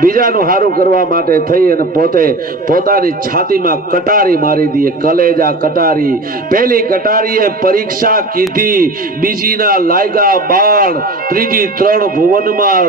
બીજાનું હારું કરવા માટે થઈ અને પોતે પોતાની છાતીમાં કટારી મારી દઈએ, કલેજા કટારી. પહેલી કટારીએ પરીક્ષા કીધી, બીજીના લાગ્યા બાણ, ત્રીજી 3 ભુવનમાં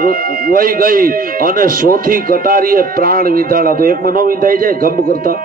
વહી ગઈ અને ચોથી કટારીએ પ્રાણ વીંધાણા. તો એકમાં ન વીંધાઈ જાય? ગમ કરતા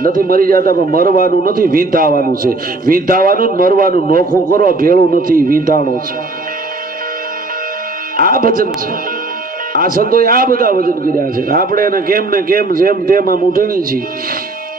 નથી મરી જતા, પણ મરવાનું નથી, વીંધાવાનું છે. વીંધાવાનું મરવાનું નોખું કરો, ભેળું નથી, વીંધાણો છે. આ ભજન છે. આ સંતોએ આ બધા વચન કર્યા છે. આપણે એને કેમ ને કેમ જેમ તેમ આમ ઉઠીને છીએ.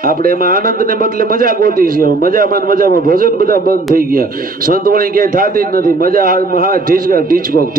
આપણે એમાં આનંદ ને બદલે મજા ગોતી છે. મજામાં ભજન બધા બંધ થઈ ગયા. સંતવાણી ક્યાંય થતી જ નથી. મજા હા ઢીચકોક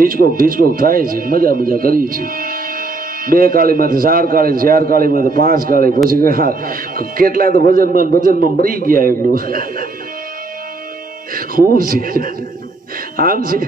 થાય છે. મજા કરી છે. 2 કાળીમાંથી 4 કાળી, 4 કાળીમાંથી 5 કાળી, પછી કેટલા તો ભજનમાં મરી ગયા. એમનું શું છે? આમ છે.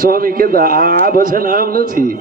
સ્વામી કહેતા આ ભજન આમ નથી.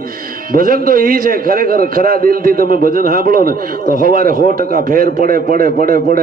ભજન તો એ છે ખરેખર ખરા દિલથી તમે ભજન સાંભળો ને તો સવારે 100% ફેર પડે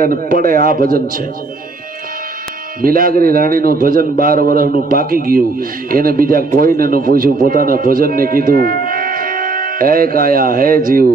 અને પડે. આ ભજન છે. મિલાગરી રાણીનું ભજન 12 વર્ષનું પાકી ગયું. એને બીજા કોઈને ન પૂછ્યું, પોતાના ભજનને કીધું, હે કાયા હે જીવ,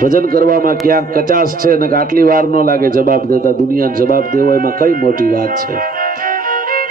ભજન કરવામાં ક્યાંક કચાશ છે ને આટલી વાર ન લાગે જવાબ દેતા. દુનિયાને જવાબ દેવો એમાં કઈ મોટી વાત છે?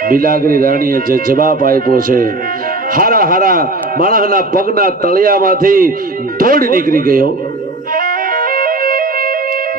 મિલાગરી રાણીએ જે જવાબ આપ્યો છે, હારા માણસના પગના તળિયામાંથી દોડી નીકળી ગયો.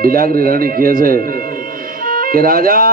મિલાગરી રાણી કહે છે કે રાજા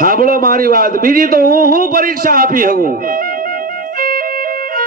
સાંભળો મારી વાત. બીજી તો હું પરીક્ષા આપી શકું,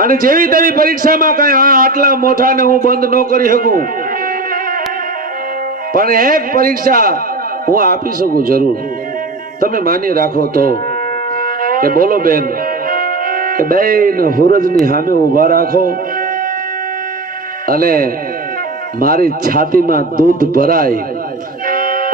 અને જેવી તેવી પરીક્ષામાં કઈ આટલા મોઢાને હું બંધ ન કરી શકું, પણ એક પરીક્ષા હું આપી શકું જરૂર. તમે માની રાખો તો કે બોલો બેન, કે બેન હુરજની સામે ઉભા રાખો અને મારી છાતીમાં દૂધ ભરાય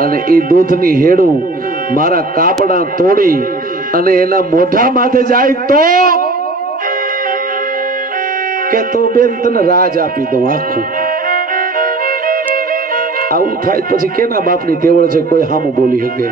અને એ દૂધની હેડું મારા કાપડા તોડી અને એના મોઢા માથે જાય તો કે તો બેન તને રાજ આપી દઉં આખું. આવું થાય પછી કેના બાપની તેવળ છે કોઈ સામું બોલી શકે?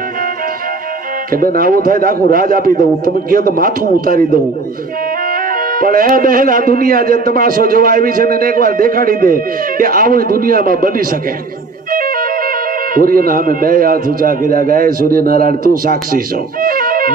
કે બેન આવું થાય તો આખું રાજ આપી દઉં. તમે કહો તો માથું ઉતારી દઉં. પણ એ બહેન આ દુનિયા જે તમાશો જોવા આવી છે ને એકવાર દેખાડી દે કે આવું દુનિયામાં બની શકે. સૂર્યના સામે 2 હાથ ઊંચા કર્યા, ગાય સૂર્યનારાયણ તું સાક્ષી છો.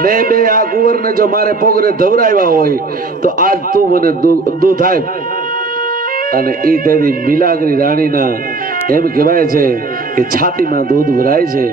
મેં 2 આ કુંવરને જો મારે પોગરે ધવરાવ્યા હોય તો આજ તું મને દૂધ આપ. અને એ તેની મિલાગરી રાણીના એમ કહેવાય છે કે છાતીમાં દૂધ ભરાય છે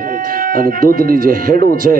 અને દૂધની જે હેડું છે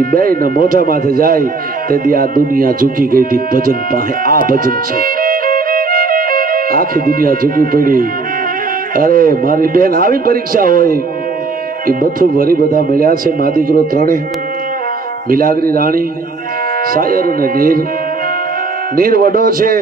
એ 2ના મોઢા માથે જાય તેથી આ દુનિયા ઝૂકી ગઈ હતી ભજન પાસે. આ ભજન છે. આખી દુનિયા ઝૂકી પડી. અરે મારી બેન આવી પરીક્ષા હોય એ બધું વરી બધા મળ્યા છે. મા દીકરો 3 મિલાગરી રાણી, શાયર અને નીર વડો છે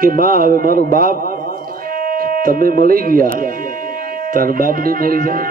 કે માં હવે મારું બાપ તમે મળી ગયા, તાર બાપ નહીં મળી જાય.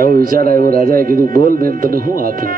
એવો વિચાર આવ્યો. રાજાએ કીધું બોલ બેન તને શું આપું?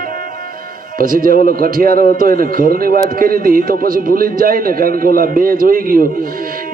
પછી જે ઓલો કઠિયારો હતો એને ઘરની વાત કરી હતી તો પછી ભૂલી જ જાય ને, કારણ કે ઓલા 2 જોઈ ગયો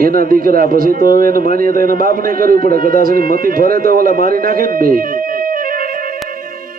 એના દીકરા. પછી તો હવે એને માનીએ તો એના બાપને કરવું પડે. કદાચ એની મતી ફરે તો ઓલા મારી નાખે ને 2.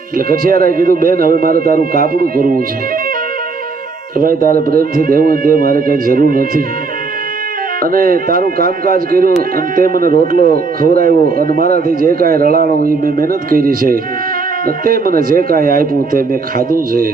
એટલે કઠિયારાએ કીધું બેન હવે મારે તારું કાપડું કરવું છે. કે ભાઈ તારે પ્રેમથી દેવું તે મારે કઈ જરૂર નથી, અને તારું કામકાજ કર્યું અને તે મને રોટલો ખવડાવ્યો અને મારાથી જે કાંઈ રળાણું એ મેં મહેનત કરી છે, તે મને જે કાંઈ આપ્યું તે મેં ખાધું છે.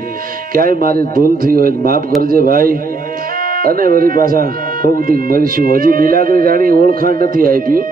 ક્યાંય મારી ભૂલ થઈ હોય માફ કરજે ભાઈ. અને વળી પાછા કોક દી મળીશું. હજી મિલાગરી રાણી ઓળખાણ નથી આપ્યું.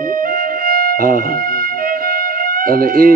હા, અને એ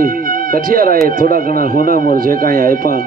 કઠિયારાએ થોડા ઘણા હોનામોર જે કાંઈ આપ્યા.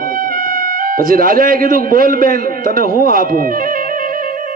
પછી રાજાએ કીધું બોલ બેન તને હું આપું?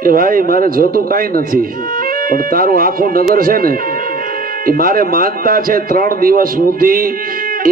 કે ભાઈ મારે જોતું કાંઈ નથી, પણ તારું આખું નગર છે ને એ મારે માનતા છે 3 દિવસ સુધી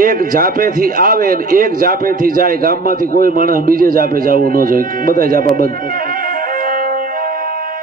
એક જાપેથી આવે ને એક જાપેથી જાય. ગામમાંથી કોઈ માણસ બીજે જાપે જવું ન જોઈએ, બધા જાપા બંધ.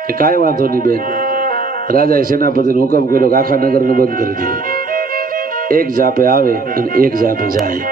કે કાંઈ વાંધો નહીં બેન. રાજાએ સેનાપતિને હુકમ કર્યો કે આખા નગરને બંધ કરી દીધું. એક જાપે આવે અને એક જાપે જાય.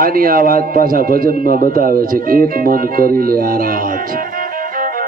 આની આ વાત પાછા ભજનમાં બતાવે છે કે એક મન કરી લે આરાધ.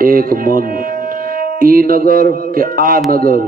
એક મન, ઈ નગર કે આ નગર,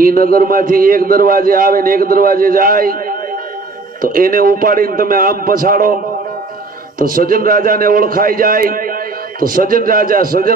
ઈ નગર માંથી એક દરવાજે આવે ને એક દરવાજે જાય તો એને ઉપાડીને તમે આમ પછાડો તો સજન રાજાને ઓળખાઈ જાય. તો સજન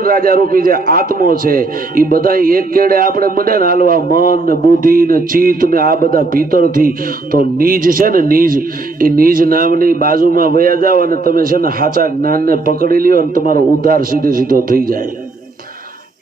રાજા રૂપી જે આત્મો છે એ બધા એક કેડે આપણે મને ને હાલવા, મન ને બુદ્ધિ ને ચિત્ત ને આ બધા ભીતરથી. તો નીજ છે ને નીજ, એ નીજ નામની બાજુમાં વયા જાઓ અને તમે છે ને સાચા જ્ઞાનને પકડી લ્યો અને તમારો ઉદ્ધાર સીધે સીધો થઈ જાય.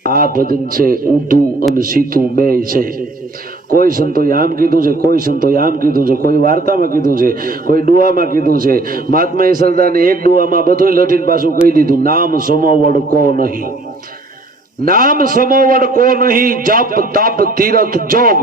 આ ભજન છે ઊંધું અને સીધું બે છે. કોઈ સંતોએ આમ કીધું છે, કોઈ સંતોએ આમ કીધું છે, કોઈ વાર્તામાં કીધું છે, કોઈ ડુઆમાં કીધું છે. મહાત્મા ઈશ્વરદાને એક ડુઆમાં બધું લઠીને પાછું કહી દીધું, નામ સમોવડ કો નહીં, નામ સમોવડ કો નહીં, જપ તપ તીરથ જોગ,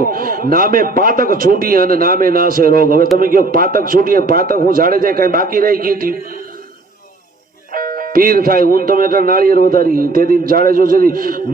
નામે પાતક છૂટી અને નામે નાશે રોગ. હવે તમે કહો પાતક છૂટી, પાતક હું ઝાડે જાય કઈ બાકી રહી ગઈ? પીર થાય હું તમે એટલે નાળિયેર વધારી તેથી જાડે જો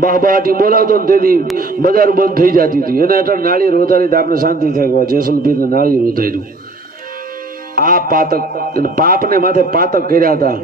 બહાટી બોલાવતો ને તેથી બજાર બંધ થઈ જતી હતી. એના એટલે નાળિયેર વધારી તો આપણે શાંતિ થાય. જેસલ પીર ને નાળિયેર વધાર્યું. આ પાતક પાપ ને માથે પાતક કર્યા હતા.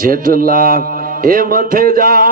જેટલા એ મથે જા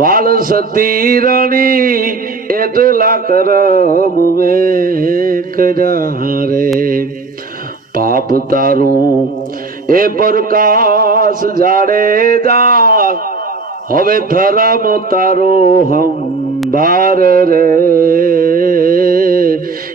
વાલ સતી રણી, એટલા કરમ મે કર્યા રે. પાપ તારું એ પ્રકાશ જાડે જા, હવે ધર્મ તારો હંભાર રે.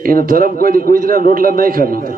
એને ધર્મ કોઈ કુતરા રોટલા નાખ્યા નહોતા.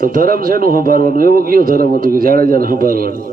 તો ધર્મ છે નું સંભાળવાનું? એવું કયું ધર્મ હતું કે જાડેજાને સંભાળવાનું?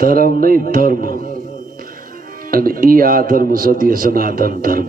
ધર્મ નહીં, ધર્મ. અને ઈ આ ધર્મ સત્ય સનાતન ધર્મ.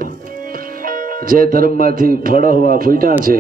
જે ધર્મ માંથી ફળહવા ફૂટ્યા છે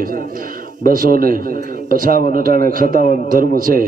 255 ધર્મ છે,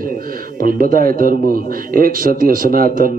પણ બધા ધર્મ એક સત્ય સનાતન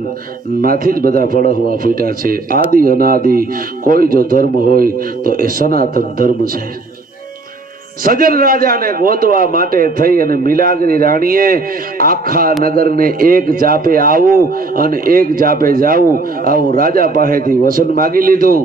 માંથી જ બધા ફળહવા ફૂટ્યા છે. આદિ અનાદિ કોઈ જો ધર્મ હોય તો એ સનાતન ધર્મ છે. સજન રાજાને ગોતવા માટે થઈ અને મિલાગરી રાણીએ આખા નગરને એક જાપે આવું અને એક જાપે જાવું આવું રાજા પાસેથી વસન માગી લીધું.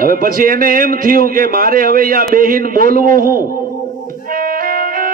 હવે પછી એને એમ થયું કે મારે હવે અહીંયા બેહીન બોલવું હું.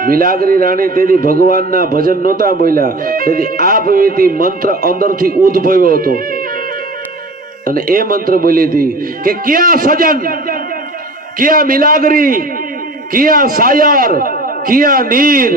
મિલાગરી રાણી તેથી ભગવાનના ભજન નહોતા બોલ્યા, તેથી આ પવિતી મંત્ર અંદરથી ઉદ્ભવ્યો હતો અને એ મંત્ર બોલી હતી કે ક્યાં સજન, ક્યાં મિલાગરી, ક્યાં સાયર, ક્યાં નીર,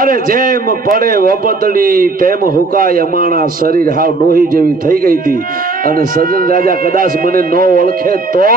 અરે જેમ પડે વપતડી તેમ હુકાય અમાણા શરીર હાવ ડોહી જેવી થઈ ગઈ હતી. અને સજન રાજા કદાચ મને ન ઓળખે તો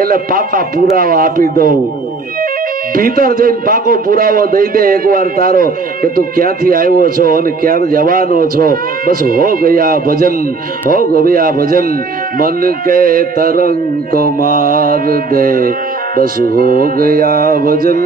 એટલે પાકા પુરાવા આપી દઉં. ભીતર જઈને પાકો પુરાવો દઈ દે એકવાર તારો કે તું ક્યાંથી આવ્યો છો અને ક્યાં જવાનો છો. બસ હો ગયા ભજન, હો ગયા ભજન, મન કે તરંગ કો માર દે, બસ હો ગયા ભજન,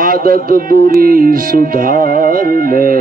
આદત बुरी सुधार ले,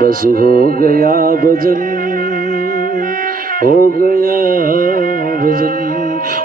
बस हो गया भजन, हो गया भजन.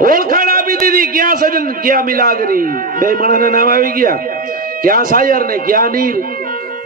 ઓળખાણ આપી દીધી. ક્યાં સજન, ક્યાં મિલાગરી, બે માણસના નામ આવી ગયા. ક્યાં સાયર ને ક્યાં નીર.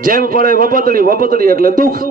જેમ પડે વપતડી, વપતડી એટલે દુઃખ,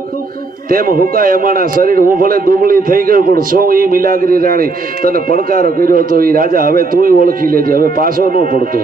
તેમ હુકાય અમાણા શરીર. હું ભલે દુબળી થઈ ગયો પણ શું ઈ મિલાગરી રાણી તને પડકારો કર્યો તો ઈ રાજા હવે તું ઓળખી લેજે, હવે પાછો ન પડતો.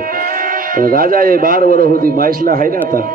રાજાએ 12 વર્ષ સુધી માછલા હાર્યા હતા.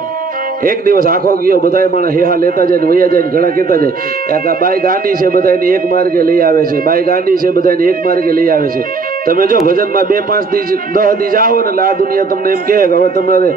એક દિવસ આખો ગયો, બધા માણસ હેહા લેતા જાય ને વૈયા જાય ને ઘણા કહેતા જાય બાઈ ગાંડી છે, બધાને એક માર્ગે લઈ આવે છે, બાઈ ગાંડી છે, બધાને એક માર્ગે લઈ આવે છે. તમે જો ભજનમાં 2-5 દી 10 દી જાઓ ને એટલે આ દુનિયા તમને એમ કહે કે હવે તમારે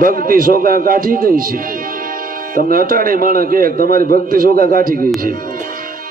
ભક્તિ સોગા કાઢી ગઈ છે. તમને અટાણે માણસ કહે તમારી ભક્તિ સોગા કાઢી ગઈ છે.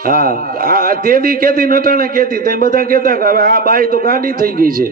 હા, તેદી કેતી નટાણે કેતી, તે બધા કહેતા કે હવે આ બાઈ તો ગાંડી થઈ ગઈ છે.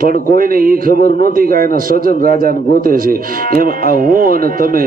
પણ કોઈને એ ખબર નહોતી કે એના સજન રાજાને ગોતે છે. એમ આ હું અને તમે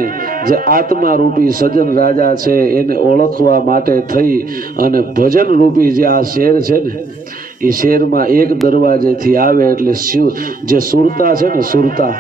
જે આત્મા રૂપી સજન રાજા છે એને ઓળખવા માટે થઈ અને ભજન રૂપી જે આ શેર છે ને એ શેરમાં એક દરવાજેથી આવે એટલે જે સુરતા છે ને, સુરતા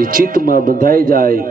એ ચિત્તમાં બંધાઈ જાય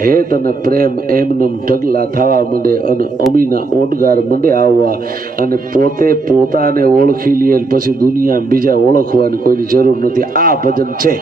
હેત અને પ્રેમ એમનેમ ઢગલા થવા માંડે અને અમીના ઓટગાર મંડે આવવા અને પોતે પોતાને ઓળખી લે પછી દુનિયા બીજા ઓળખવાની કોઈની જરૂર નથી. આ ભજન છે.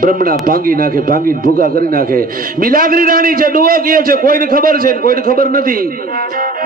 બ્રહ્મણા ભાંગી નાખે, ભાંગીને ભૂગા કરી નાખે. મિલાગરી રાણી છે, ડુઓ કહે છે, કોઈને ખબર છે કોઈને ખબર નથી.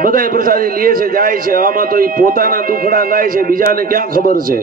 બધાય પ્રસાદી લે છે, જાય છે. આમાં તો એ પોતાના દુખડા ગાય છે, બીજાને ક્યાં ખબર છે?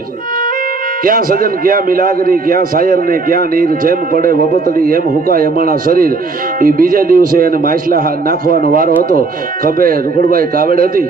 ક્યાં સજન, ક્યાં મિલાગરી, ક્યાં સાયર ને ક્યાં નીર. જેમ પડે વપતડી એમ હુકાય અમાણા શરીર. એ બીજા દિવસે એને માછલા નાખવાનો વારો હતો. ખભે રૂખડભાઈ કાવડ હતી,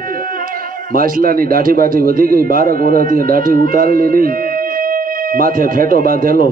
માછલાની દાઢી બાઠી વધી ગઈ. 12 વર્ષ હતી, દાઢી ઉતારેલી નહીં, માથે ફેટો બાંધેલો,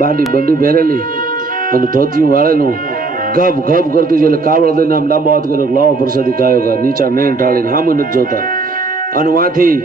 બાંડી બંડી પહેરેલી અને ધોતિયું વાળેલું. ગભ ગભ કરતી એટલે કાવડ દઈને આમ લાંબો હાથ કર્યો, લાવો પ્રસાદી ખાયો. નીચા નેણ ઢાળીને સામે નથી જોતા. અને વાથી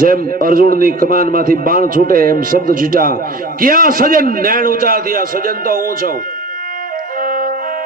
જેમ અર્જુનની કમાન માંથી બાણ છૂટે એમ શબ્દ છૂટા. ક્યાં સજન, નેણ ઊંચા થયા. સજન તો હું છું.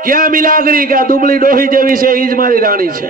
ક્યાં મિલાગરી, કે આ દુબળી ડોહી જેવી છે ઈ જ મારી રાણી છે.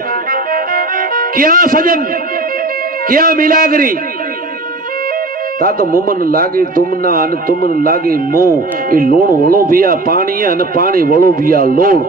ક્યાં સજન, ક્યાં મિલાગરી. તા તો મુમન લાગી તુમના અને તુમન લાગી મોં. એ લોણ વળોભિયા પાણી અને પાણી વળોભિયા લોણ.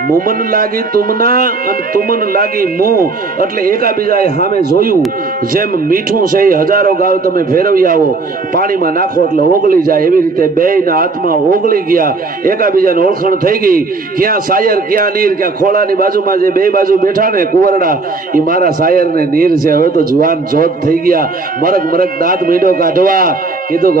મુમન લાગી તુમના અને તુમન લાગી મોં. એટલે એકાબીજાએ સામે જોયું. જેમ મીઠું છે એ હજારો ગાળ તમે ફેરવી આવો, પાણીમાં નાખો એટલે ઓગળી જાય, એવી રીતે બેયના હાથમાં ઓગળી ગયા. એકાબીજાને ઓળખાણ થઈ ગઈ. ક્યાં સાયર, ક્યાં નીર. ક્યાં ખોળાની બાજુમાં જે બે બાજુ બેઠા ને કુંવરડા, એ મારા સાયર ને નીર છે. હવે તો જુવાન જોત થઈ ગયા. મરક મરક દાંત મીંડો કાઢવા. કીધું કે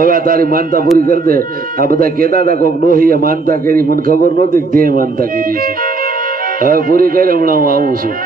હવે તારી માનતા પૂરી કરી દે. આ બધા કહેતા હતા કોક ડોહીએ માનતા કરી, મને ખબર નહોતી કે તે માનતા કરી છે. હવે પૂરી કરી, હમણાં હું આવું છું.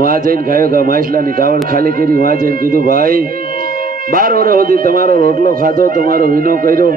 વાં જઈને ખાયો કે માછલાની કાવડ ખાલી કરી. વાં જઈને કીધું ભાઈ 12 વર્ષ સુધી તમારો રોટલો ખાધો, તમારો વીનો કર્યો,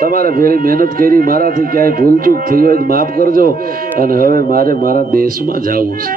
તમારે ભેળી મહેનત કરી, મારાથી ક્યાંય ભૂલચૂક થઈ હોય તો માફ કરજો. અને હવે મારે મારા દેશમાં જવું છે.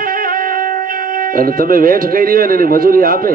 અને તમે વેઠ કરી હોય ને એની મજૂરી આપે.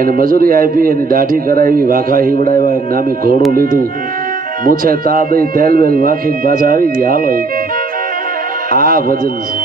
એને મજૂરી આપી, એની દાઢી કરાવી, વાખા હીવડાવ્યા, નામે ઘોડું લીધું, મૂછે તા દઈ તેલ વેલ વાખીને પાછા આવી ગયા. હાલો, આ ભજન છે.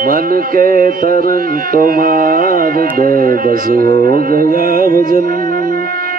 मन के तरंग को मार दे, बस हो गया भजन,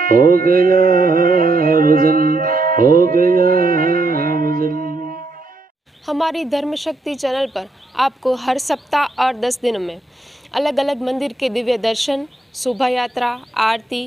हो गया भजन, हो गया भजन। हमारी धर्म शक्ति चैनल पर आपको हर सप्ताह और 10 दिनों में अलग अलग मंदिर के दिव्य दर्शन, शोभा यात्रा, आरती,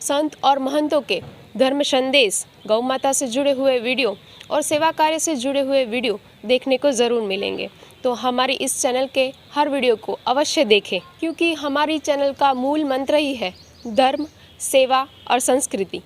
संत और महंतों के धर्म संदेश, गौ माता से जुड़े हुए वीडियो और सेवा कार्य से जुड़े हुए वीडियो देखने को ज़रूर मिलेंगे। तो हमारी इस चैनल के हर वीडियो को अवश्य देखें, क्योंकि हमारी चैनल का मूल मंत्र ही है धर्म, सेवा और संस्कृति।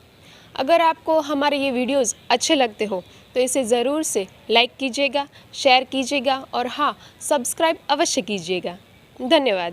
अगर आपको हमारे ये वीडियोस अच्छे लगते हो तो इसे ज़रूर से लाइक कीजिएगा, शेयर कीजिएगा और हाँ, सब्सक्राइब अवश्य कीजिएगा। धन्यवाद।